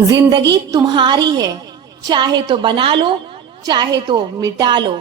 जिंदगी तुम्हारी है, चाहे तो बना लो, चाहे तो मिटा लो।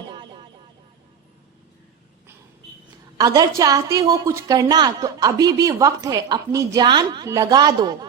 अगर चाहते हो कुछ करना तो अभी भी वक्त है, अपनी जान लगा दो।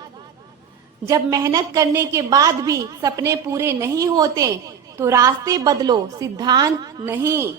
जब मेहनत करने के बाद भी सपने पूरे नहीं होते तो रास्ते बदलो, सिद्धांत नहीं।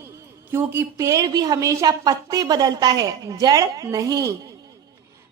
क्योंकि पेड़ भी हमेशा पत्ते बदलता है, जड़ नहीं।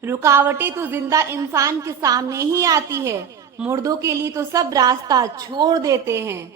रुकावटें तो जिंदा इंसान के सामने ही आती है, मुर्दों के लिए तो सब रास्ता छोड़ देते हैं।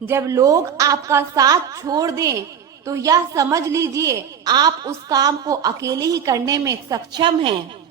जब लोग आपका साथ छोड़ दें तो यह समझ लीजिए आप उस काम को अकेले ही करने में सक्षम हैं।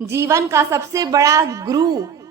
जीवन का सबसे बड़ा गुरु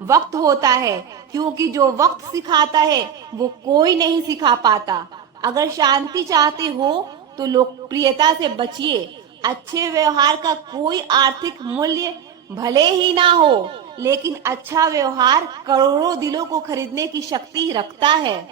वक्त होता है, क्योंकि जो वक्त सिखाता है वो कोई नहीं सिखा पाता। अगर शांति चाहते हो तो लोकप्रियता से बचिए। अच्छे व्यवहार का कोई आर्थिक मूल्य भले ही ना हो, लेकिन अच्छा व्यवहार करोड़ों दिलों को खरीदने की शक्ति रखता है।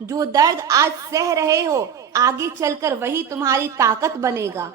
जो दर्द आज सह रहे हो, आगे चलकर वही तुम्हारी ताकत बनेगा।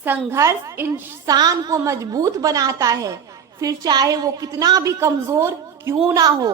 संघर्ष इंसान को मजबूत बनाता है, फिर चाहे वो कितना भी कमजोर क्यों ना हो।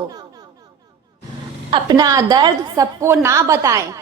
अपना दर्द सबको ना बताएं,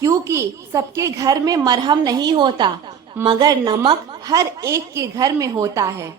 क्योंकि सबके घर में मरहम नहीं होता, मगर नमक हर एक के घर में होता है।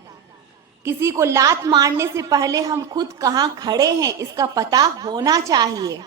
किसी को लात मारने से पहले हम खुद कहाँ खड़े हैं इसका पता होना चाहिए।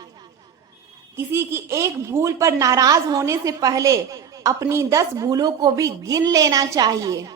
किसी की एक भूल पर नाराज होने से पहले अपनी 10 भूलों को भी गिन लेना चाहिए।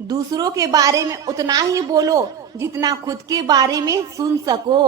दूसरों के बारे में उतना ही बोलो जितना खुद के बारे में सुन सको।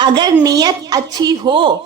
अगर नीयत अच्छी हो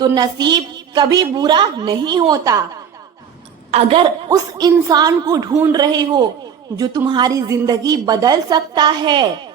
तो नसीब कभी बुरा नहीं होता। अगर उस इंसान को ढूंढ रहे हो जो तुम्हारी जिंदगी बदल सकता है,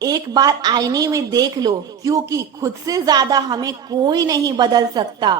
एक बार आईने में देख लो, क्योंकि खुद से ज्यादा हमें कोई नहीं बदल सकता।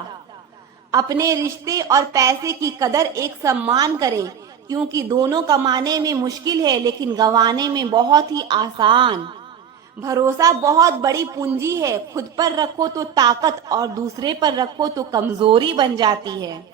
अपने रिश्ते और पैसे की कदर एक सम्मान करें, क्योंकि दोनों कमाने में मुश्किल है लेकिन गंवाने में बहुत ही आसान। भरोसा बहुत बड़ी पूंजी है, खुद पर रखो तो ताकत और दूसरे पर रखो तो कमजोरी बन जाती है।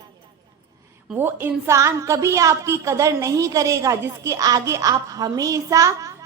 वो इंसान कभी आपकी कदर नहीं करेगा जिसके आगे आप हमेशा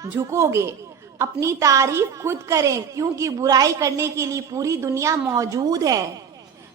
झुकोगे। अपनी तारीफ खुद करें, क्योंकि बुराई करने के लिए पूरी दुनिया मौजूद है।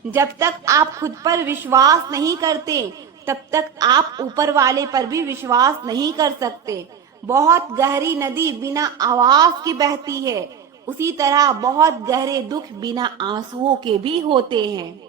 जब तक आप खुद पर विश्वास नहीं करते तब तक आप ऊपर वाले पर भी विश्वास नहीं कर सकते। बहुत गहरी नदी बिना आवाज के बहती है, उसी तरह बहुत गहरे दुख बिना आंसुओं के भी होते हैं।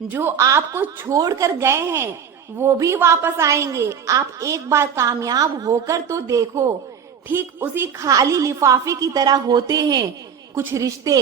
जो आपको छोड़कर गए हैं वो भी वापस आएंगे। आप एक बार कामयाब होकर तो देखो। ठीक उसी खाली लिफाफे की तरह होते हैं कुछ रिश्ते,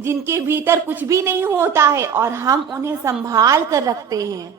जिनके भीतर कुछ भी नहीं होता है और हम उन्हें संभाल कर रखते हैं।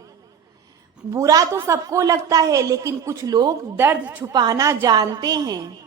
बुरा तो सबको लगता है, लेकिन कुछ लोग दर्द छुपाना जानते हैं।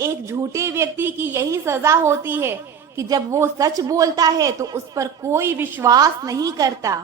एक झूठे व्यक्ति की यही सजा होती है कि जब वो सच बोलता है तो उस पर कोई विश्वास नहीं करता।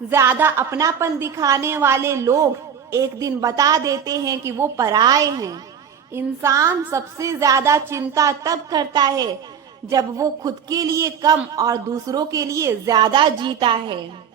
ज्यादा अपनापन दिखाने वाले लोग एक दिन बता देते हैं कि वो पराए हैं। इंसान सबसे ज्यादा चिंता तब करता है जब वो खुद के लिए कम और दूसरों के लिए ज्यादा जीता है।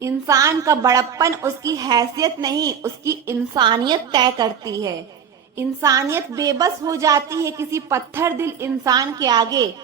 इंसान का बड़प्पन उसकी हैसियत नहीं, उसकी इंसानियत तय करती है। इंसानियत बेबस हो जाती है किसी पत्थर दिल इंसान के आगे।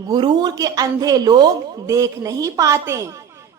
गुरूर के अंधे लोग देख नहीं पाते।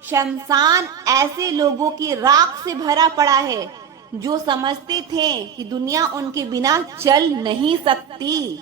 शमशान ऐसे लोगों की राख से भरा पड़ा है जो समझते थे कि दुनिया उनके बिना चल नहीं सकती।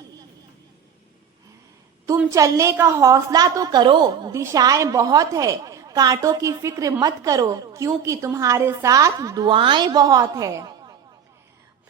तुम चलने का हौसला तो करो, दिशाएं बहुत है। कांटों की फिक्र मत करो, क्योंकि तुम्हारे साथ दुआएं बहुत है।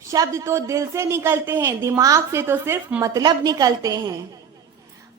शब्द तो दिल से निकलते हैं, दिमाग से तो सिर्फ मतलब निकलते हैं।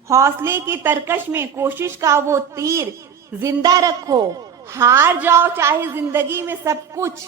हौसले के तरकश में कोशिश का वो तीर जिंदा रखो। हार जाओ चाहे जिंदगी में सब कुछ,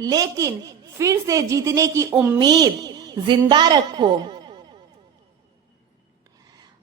लेकिन फिर से जीतने की उम्मीद जिंदा रखो।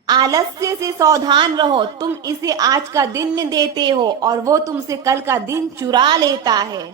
आलस्य से सावधान रहो, तुम इसे आज का दिन देते हो और वो तुमसे कल का दिन चुरा लेता है।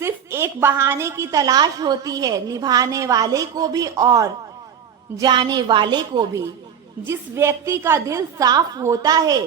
सिर्फ एक बहाने की तलाश होती है, निभाने वाले को भी और जाने वाले को भी। जिस व्यक्ति का दिल साफ होता है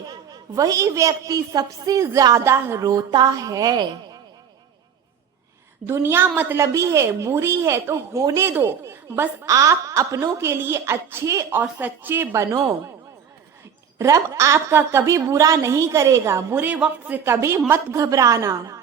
वही व्यक्ति सबसे ज्यादा रोता है। दुनिया मतलबी है, बुरी है तो होने दो, बस आप अपनों के लिए अच्छे और सच्चे बनो। रब आपका कभी बुरा नहीं करेगा, बुरे वक्त से कभी मत घबराना,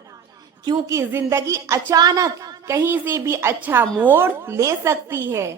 क्योंकि जिंदगी अचानक कहीं से भी अच्छा मोड़ ले सकती है।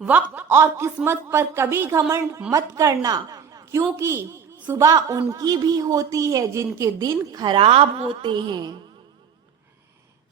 वक्त और किस्मत पर कभी घमंड मत करना, क्योंकि सुबह उनकी भी होती है जिनके दिन खराब होते हैं।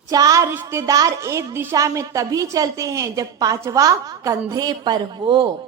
चार रिश्तेदार एक दिशा में तभी चलते हैं जब पांचवा कंधे पर हो।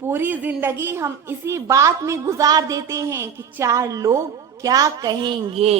पूरी जिंदगी हम इसी बात में गुजार देते हैं कि चार लोग क्या कहेंगे।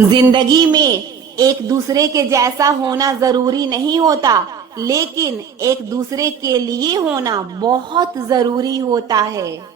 जिंदगी में एक दूसरे के जैसा होना जरूरी नहीं होता, लेकिन एक दूसरे के लिए होना बहुत जरूरी होता है।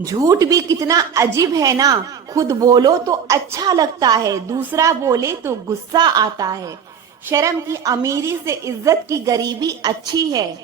झूठ भी कितना अजीब है ना, खुद बोलो तो अच्छा लगता है, दूसरा बोले तो गुस्सा आता है। शर्म की अमीरी से इज्जत की गरीबी अच्छी है।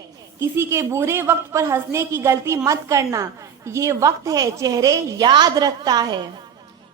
किसी के बुरे वक्त पर हंसने की गलती मत करना, ये वक्त है चेहरे याद रखता है।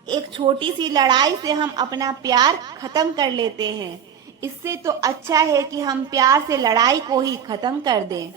एक छोटी सी लड़ाई से हम अपना प्यार खत्म कर लेते हैं, इससे तो अच्छा है कि हम प्यार से लड़ाई को ही खत्म कर दें।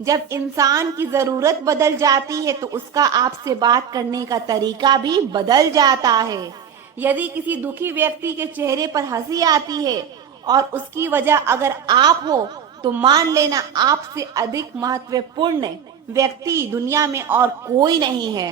जब इंसान की जरूरत बदल जाती है तो उसका आपसे बात करने का तरीका भी बदल जाता है। यदि किसी दुखी व्यक्ति के चेहरे पर हंसी आती है और उसकी वजह अगर आप हो, तो मान लेना आपसे अधिक महत्वपूर्ण व्यक्ति दुनिया में और कोई नहीं है।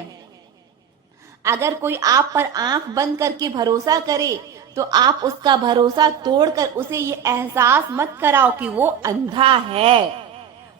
अगर कोई आप पर आंख बंद करके भरोसा करे, तो आप उसका भरोसा तोड़कर उसे ये एहसास मत कराओ कि वो अंधा है।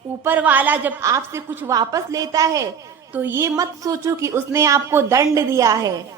ऊपर वाला जब आपसे कुछ वापस लेता है, तो ये मत सोचो कि उसने आपको दंड दिया है।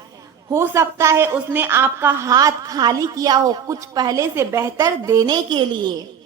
हो सकता है उसने आपका हाथ खाली किया हो कुछ पहले से बेहतर देने के लिए।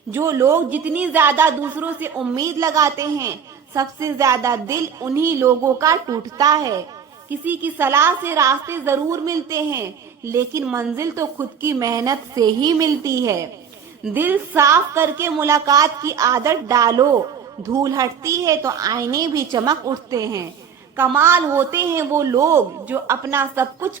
जो लोग जितनी ज्यादा दूसरों से उम्मीद लगाते हैं, सबसे ज्यादा दिल उन्हीं लोगों का टूटता है। किसी की सलाह से रास्ते जरूर मिलते हैं, लेकिन मंजिल तो खुद की मेहनत से ही मिलती है। दिल साफ करके मुलाकात की आदत डालो, धूल हटती है तो आईने भी चमक उठते हैं। कमाल होते हैं वो लोग जो अपना सब कुछ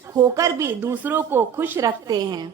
खोकर भी दूसरों को खुश रखते हैं।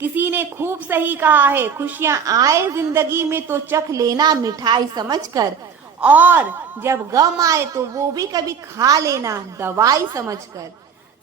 किसी ने खूब सही कहा है, खुशियां आए जिंदगी में तो चख लेना मिठाई समझकर, और जब गम आए तो वो भी कभी खा लेना दवाई समझकर।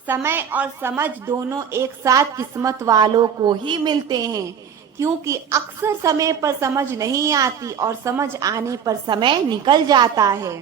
समय और समझ दोनों एक साथ किस्मत वालों को ही मिलते हैं, क्योंकि अक्सर समय पर समझ नहीं आती और समझ आने पर समय निकल जाता है।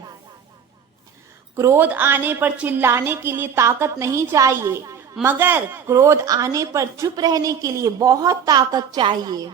क्रोध आने पर चिल्लाने के लिए ताकत नहीं चाहिए, मगर क्रोध आने पर चुप रहने के लिए बहुत ताकत चाहिए।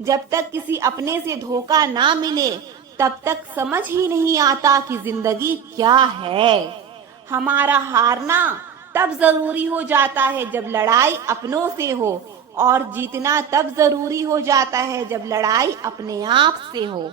जब तक किसी अपने से धोखा ना मिले, तब तक समझ ही नहीं आता कि जिंदगी क्या है। हमारा हारना तब जरूरी हो जाता है जब लड़ाई अपनों से हो, और जीतना तब जरूरी हो जाता है जब लड़ाई अपने आप से हो।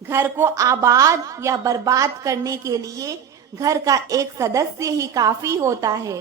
घर को आबाद या बर्बाद करने के लिए घर का एक सदस्य ही काफी होता है।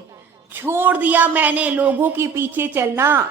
छोड़ दिया मैंने लोगों के पीछे चलना,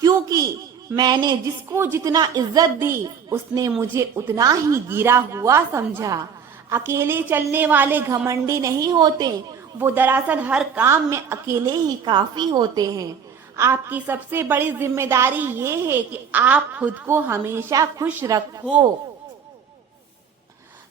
क्योंकि मैंने जिसको जितना इज्जत दी उसने मुझे उतना ही गिरा हुआ समझा। अकेले चलने वाले घमंडी नहीं होते, वो दरअसल हर काम में अकेले ही काफी होते हैं। आपकी सबसे बड़ी जिम्मेदारी ये है कि आप खुद को हमेशा खुश रखो।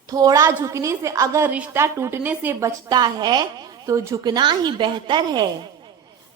थोड़ा झुकने से अगर रिश्ता टूटने से बचता है, तो झुकना ही बेहतर है,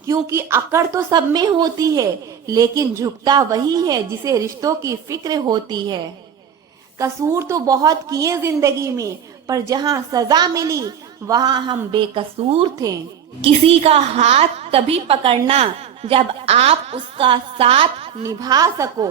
क्योंकि अकड़ तो सब में होती है, लेकिन झुकता वही है जिसे रिश्तों की फिक्र होती है। कसूर तो बहुत किए जिंदगी में, पर जहाँ सजा मिली वहाँ हम बेकसूर थे। किसी का हाथ तभी पकड़ना जब आप उसका साथ निभा सको।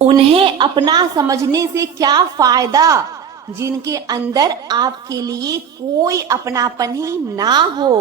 उन्हें अपना समझने से क्या फायदा जिनके अंदर आपके लिए कोई अपनापन ही ना हो।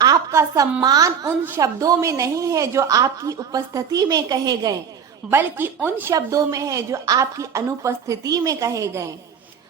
आपका सम्मान उन शब्दों में नहीं है जो आपकी उपस्थिति में कहे गए, बल्कि उन शब्दों में है जो आपकी अनुपस्थिति में कहे गए।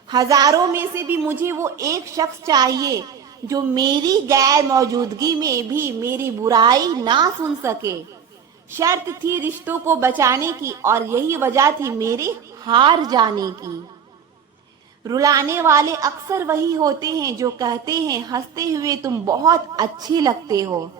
हजारों में से भी मुझे वो एक शख्स चाहिए जो मेरी गैर मौजूदगी में भी मेरी बुराई ना सुन सके। शर्त थी रिश्तों को बचाने की, और यही वजह थी मेरे हार जाने की। रुलाने वाले अक्सर वही होते हैं जो कहते हैं हंसते हुए तुम बहुत अच्छे लगते हो।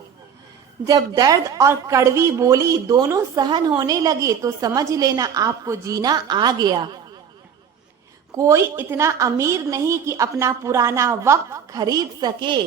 जब दर्द और कड़वी बोली दोनों सहन होने लगे तो समझ लेना आपको जीना आ गया। कोई इतना अमीर नहीं कि अपना पुराना वक्त खरीद सके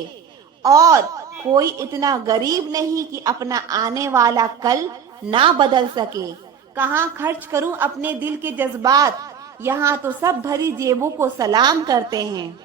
और कोई इतना गरीब नहीं कि अपना आने वाला कल ना बदल सके। कहाँ खर्च करूं अपने दिल के जज्बात, यहाँ तो सब भरी जेबों को सलाम करते हैं।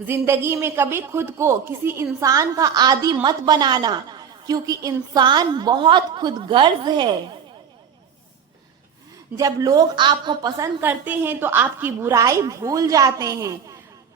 जिंदगी में कभी खुद को किसी इंसान का आदी मत बनाना, क्योंकि इंसान बहुत खुदगर्ज है। जब लोग आपको पसंद करते हैं तो आपकी बुराई भूल जाते हैं।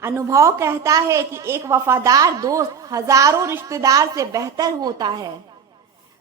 अनुभव कहता है कि एक वफादार दोस्त हजारों रिश्तेदार से बेहतर होता है।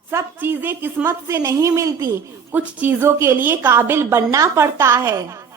सब चीजें किस्मत से नहीं मिलती, कुछ चीजों के लिए काबिल बनना पड़ता है।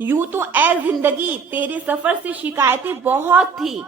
यूं तो ऐ जिंदगी तेरे सफर से शिकायतें बहुत थी,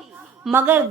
मगर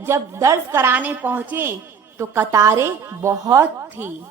जब दर्ज कराने पहुंचे तो कतारें बहुत थी।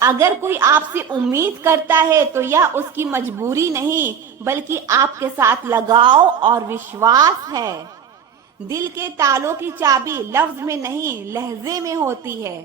अगर कोई आपसे उम्मीद करता है तो यह उसकी मजबूरी नहीं बल्कि आपके साथ लगाव और विश्वास है। दिल के तालों की चाबी लफ्ज में नहीं लहजे में होती है।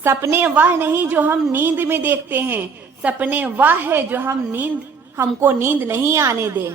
सपने वह नहीं जो हम नींद में देखते हैं, सपने वह है जो हमको नींद नहीं आने दे।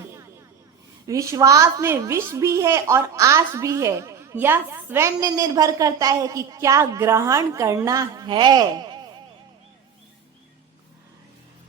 विश्वास में विष भी है और आश भी है, यह स्वयं ने निर्भर करता है कि क्या ग्रहण करना है।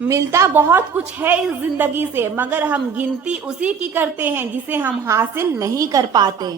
मिलता बहुत कुछ है इस जिंदगी से, मगर हम गिनती उसी की करते हैं जिसे हम हासिल नहीं कर पाते।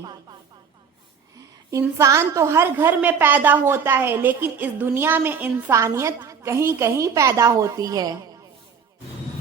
इंसान तो हर घर में पैदा होता है, लेकिन इस दुनिया में इंसानियत कहीं कहीं पैदा होती है।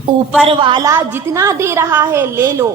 ऊपर वाला जितना दे रहा है ले लो,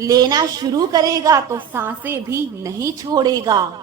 लेना शुरू करेगा तो सांसें भी नहीं छोड़ेगा।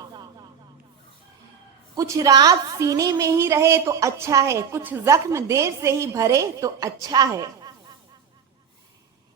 कुछ राज सीने में ही रहे तो अच्छा है, कुछ जख्म देर से ही भरे तो अच्छा है।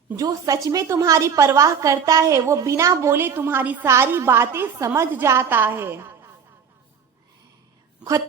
जो सच में तुम्हारी परवाह करता है वो बिना बोले तुम्हारी सारी बातें समझ जाता है।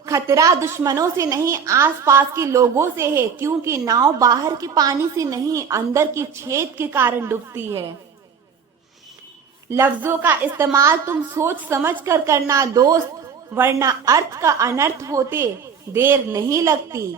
खतरा दुश्मनों से नहीं आसपास के लोगों से है, क्योंकि नाव बाहर के पानी से नहीं अंदर के छेद के कारण डूबती है। लफ्जों का इस्तेमाल तुम सोच समझ कर करना दोस्त, वरना अर्थ का अनर्थ होते देर नहीं लगती।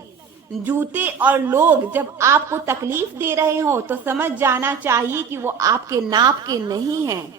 जूते और लोग जब आपको तकलीफ दे रहे हो तो समझ जाना चाहिए कि वो आपके नाप के नहीं हैं।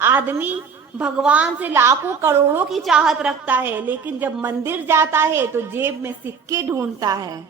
आदमी भगवान से लाखों करोड़ों की चाहत रखता है, लेकिन जब मंदिर जाता है तो जेब में सिक्के ढूंढता है।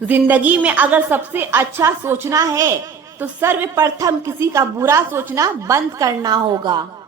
जिंदगी में अगर सबसे अच्छा सोचना है तो सर्वप्रथम किसी का बुरा सोचना बंद करना होगा।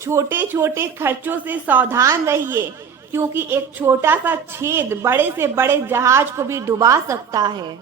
छोटे छोटे खर्चों से सावधान रहिए, क्योंकि एक छोटा सा छेद बड़े से बड़े जहाज को भी डुबा सकता है।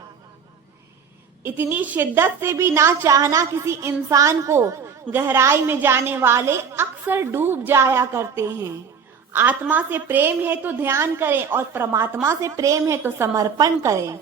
इतनी शिद्दत से भी ना चाहना किसी इंसान को, गहराई में जाने वाले अक्सर डूब जाया करते हैं। आत्मा से प्रेम है तो ध्यान करें और परमात्मा से प्रेम है तो समर्पण करें।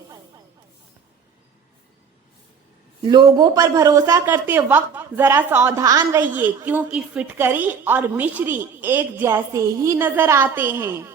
लोगों पर भरोसा करते वक्त जरा सावधान रहिए, क्योंकि फिटकरी और मिश्री एक जैसे ही नजर आते हैं।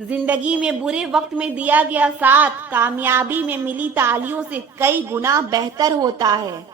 जिंदगी में बुरे वक्त में दिया गया साथ कामयाबी में मिली तालियों से कई गुना बेहतर होता है।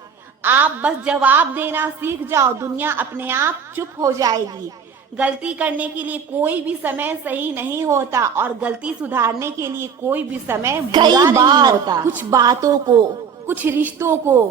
आप बस जवाब देना सीख जाओ, दुनिया अपने आप चुप हो जाएगी। गलती करने के लिए कोई भी समय सही नहीं होता और गलती सुधारने के लिए कोई भी समय बुरा नहीं होता। कुछ बातों को, कुछ रिश्तों को,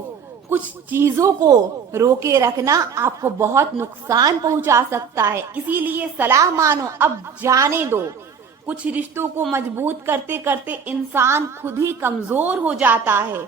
कुछ चीजों को रोके रखना आपको बहुत नुकसान पहुंचा सकता है। इसीलिए सलाह मानो, अब जाने दो। कुछ रिश्तों को मजबूत करते करते इंसान खुद ही कमजोर हो जाता है।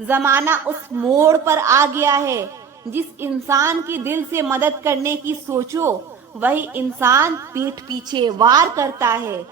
जमाना उस मोड़ पर आ गया है, जिस इंसान की दिल से मदद करने की सोचो वही इंसान पीठ पीछे वार करता है।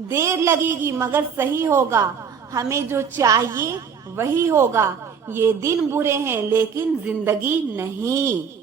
देर लगेगी मगर सही होगा, हमें जो चाहिए वही होगा। ये दिन बुरे हैं लेकिन जिंदगी नहीं।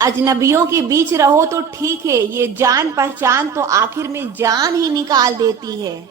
अजनबियों के बीच रहो तो ठीक है, ये जान पहचान तो आखिर में जान ही निकाल देती है।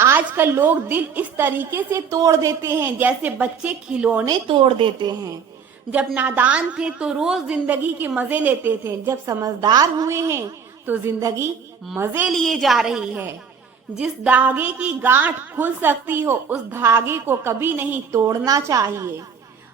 आजकल लोग दिल इस तरीके से तोड़ देते हैं जैसे बच्चे खिलौने तोड़ देते हैं। जब नादान थे तो रोज जिंदगी के मजे लेते थे, जब समझदार हुए हैं तो जिंदगी मजे लिए जा रही है। जिस धागे की गांठ खुल सकती हो उस धागे को कभी नहीं तोड़ना चाहिए।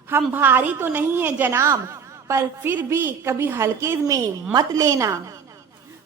हम भारी तो नहीं है जनाब, पर फिर भी कभी हल्के में मत लेना।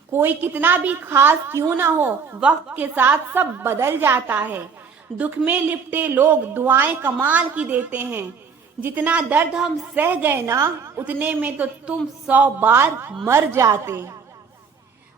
कोई कितना भी खास क्यों ना हो, वक्त के साथ सब बदल जाता है। दुख में लिपटे लोग दुआएं कमाल की देते हैं। जितना दर्द हम सह गए ना, उतने में तो तुम 100 बार मर जाते।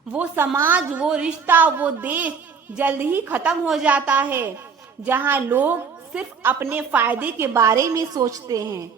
वो समाज, वो रिश्ता, वो देश जल्द ही खत्म हो जाता है जहां लोग सिर्फ अपने फायदे के बारे में सोचते हैं।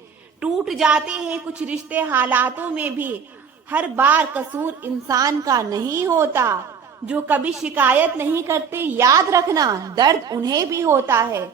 टूट जाते हैं कुछ रिश्ते हालातों में भी। हर बार कसूर इंसान का नहीं होता। जो कभी शिकायत नहीं करते, याद रखना दर्द उन्हें भी होता है।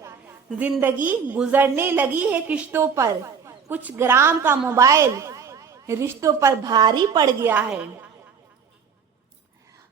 जिंदगी गुजरने लगी है किश्तों पर। कुछ ग्राम का मोबाइल रिश्तों पर भारी पड़ गया है।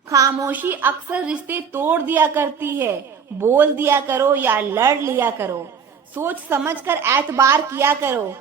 खामोशी अक्सर रिश्ते तोड़ दिया करती है। बोल दिया करो या लड़ लिया करो। सोच समझकर एतबार किया करो,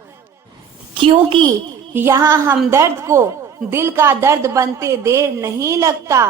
क्योंकि यहाँ हमदर्द को दिल का दर्द बनते देर नहीं लगता।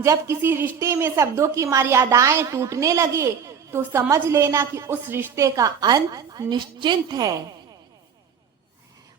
जब किसी रिश्ते में शब्दों की मर्यादाएं टूटने लगे तो समझ लेना कि उस रिश्ते का अंत निश्चिंत है।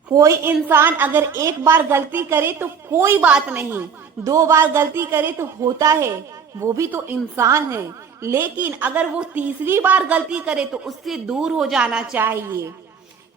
कोई इंसान अगर एक बार गलती करे तो कोई बात नहीं, 2 बार गलती करे तो होता है, वो भी तो इंसान है। लेकिन अगर वो तीसरी बार गलती करे तो उससे दूर हो जाना चाहिए,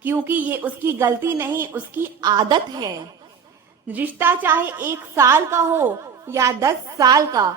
क्योंकि ये उसकी गलती नहीं, उसकी आदत है। रिश्ता चाहे 1 साल का हो या 10 साल का,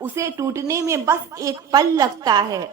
उसे टूटने में बस एक पल लगता है।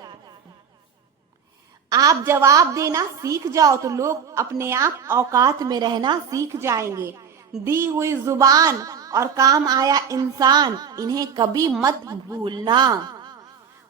आप जवाब देना सीख जाओ तो लोग अपने आप औकात में रहना सीख जाएंगे। दी हुई जुबान और काम आया इंसान, इन्हें कभी मत भूलना।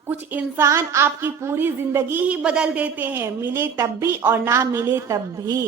कुछ इंसान आपकी पूरी जिंदगी ही बदल देते हैं, मिले तब भी और ना मिले तब भी।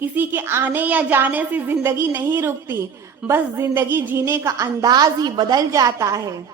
किसी के आने या जाने से जिंदगी नहीं रुकती, बस जिंदगी जीने का अंदाज ही बदल जाता है।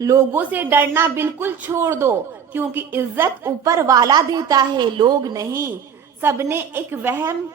लोगों से डरना बिल्कुल छोड़ दो, क्योंकि इज्जत ऊपर वाला देता है, लोग नहीं। सबने एक वहम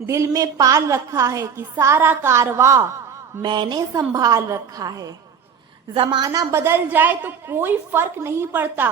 दिल में पाल रखा है कि सारा कारवां मैंने संभाल रखा है। जमाना बदल जाए तो कोई फर्क नहीं पड़ता।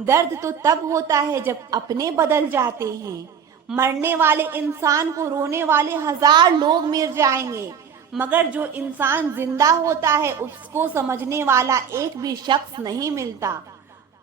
दर्द तो तब होता है जब अपने बदल जाते हैं। मरने वाले इंसान को रोने वाले 1000 लोग मिल जाएंगे, मगर जो इंसान जिंदा होता है उसको समझने वाला एक भी शख्स नहीं मिलता।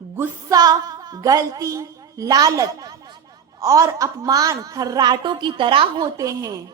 गुस्सा, गलती, लालच और अपमान खर्राटों की तरह होते हैं।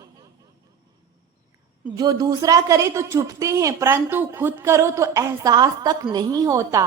जो दूसरा करे तो चुपते हैं, परंतु खुद करो तो एहसास तक नहीं होता।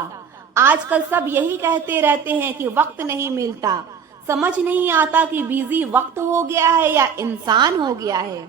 आजकल सब यही कहते रहते हैं कि वक्त नहीं मिलता। समझ नहीं आता कि बिजी वक्त हो गया है या इंसान हो गया है।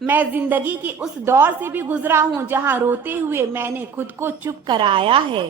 मैं जिंदगी के उस दौर से भी गुजरा हूँ जहाँ रोते हुए मैंने खुद को चुप कराया है।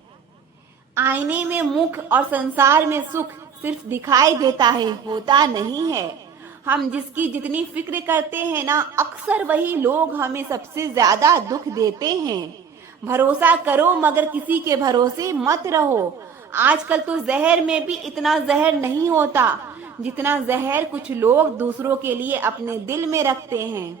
आईने में मुख और संसार में सुख सिर्फ दिखाई देता है, होता नहीं है। हम जिसकी जितनी फिक्र करते हैं ना, अक्सर वही लोग हमें सबसे ज्यादा दुख देते हैं। भरोसा करो मगर किसी के भरोसे मत रहो। आजकल तो जहर में भी इतना जहर नहीं होता जितना जहर कुछ लोग दूसरों के लिए अपने दिल में रखते हैं।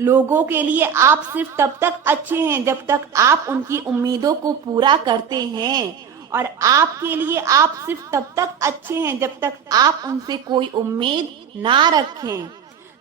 लोगों के लिए आप सिर्फ तब तक अच्छे हैं जब तक आप उनकी उम्मीदों को पूरा करते हैं, और आपके लिए आप सिर्फ तब तक अच्छे हैं जब तक आप उनसे कोई उम्मीद ना रखें।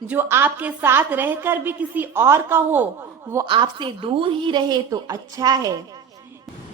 जो आपके साथ रहकर भी किसी और का हो, वो आपसे दूर ही रहे तो अच्छा है।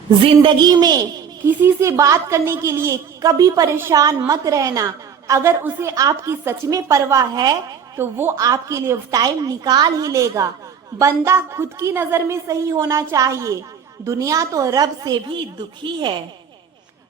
जिंदगी में किसी से बात करने के लिए कभी परेशान मत रहना। अगर उसे आपकी सच में परवाह है तो वो आपके लिए टाइम निकाल ही लेगा। बंदा खुद की नजर में सही होना चाहिए। दुनिया तो रब से भी दुखी है।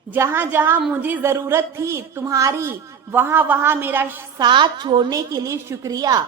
जहाँ जहाँ मुझे जरूरत थी तुम्हारी, वहाँ वहाँ मेरा साथ छोड़ने के लिए शुक्रिया।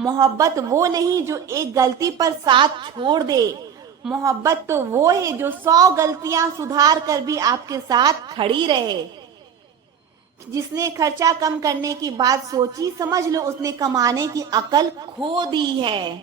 मोहब्बत वो नहीं जो एक गलती पर साथ छोड़ दे। मोहब्बत तो वो है जो 100 गलतियां सुधार कर भी आपके साथ खड़ी रहे। जिसने खर्चा कम करने की बात सोची, समझ लो उसने कमाने की अकल खो दी है।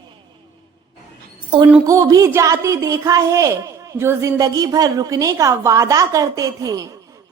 उनको भी जाते देखा है जो जिंदगी भर रुकने का वादा करते थे।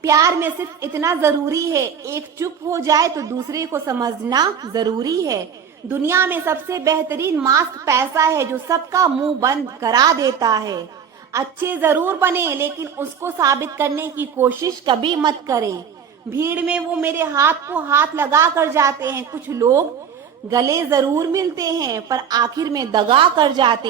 प्यार में सिर्फ इतना जरूरी है, एक चुप हो जाए तो दूसरे को समझना जरूरी है। दुनिया में सबसे बेहतरीन मास्क पैसा है जो सबका मुंह बंद करा देता है। अच्छे जरूर बने, लेकिन उसको साबित करने की कोशिश कभी मत करें। भीड़ में वो मेरे हाथ को हाथ लगा कर जाते हैं। कुछ लोग गले जरूर मिलते हैं पर आखिर में दगा कर जाते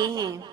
हैं।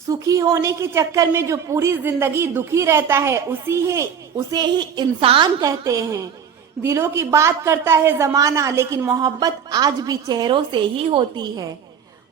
सुखी होने के चक्कर में जो पूरी जिंदगी दुखी रहता है उसे ही इंसान कहते हैं। दिलों की बात करता है जमाना, लेकिन मोहब्बत आज भी चेहरों से ही होती है।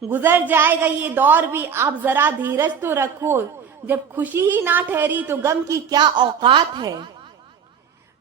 गुजर जाएगा ये दौर भी, आप जरा धीरज तो रखो। जब खुशी ही ना ठहरी तो गम की क्या औकात है।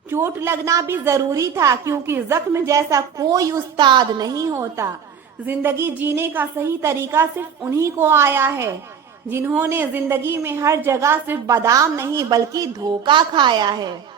चोट लगना भी जरूरी था, क्योंकि जख्म जैसा कोई उस्ताद नहीं होता। जिंदगी जीने का सही तरीका सिर्फ उन्हीं को आया है जिन्होंने जिंदगी में हर जगह सिर्फ बादाम नहीं बल्कि धोखा खाया है।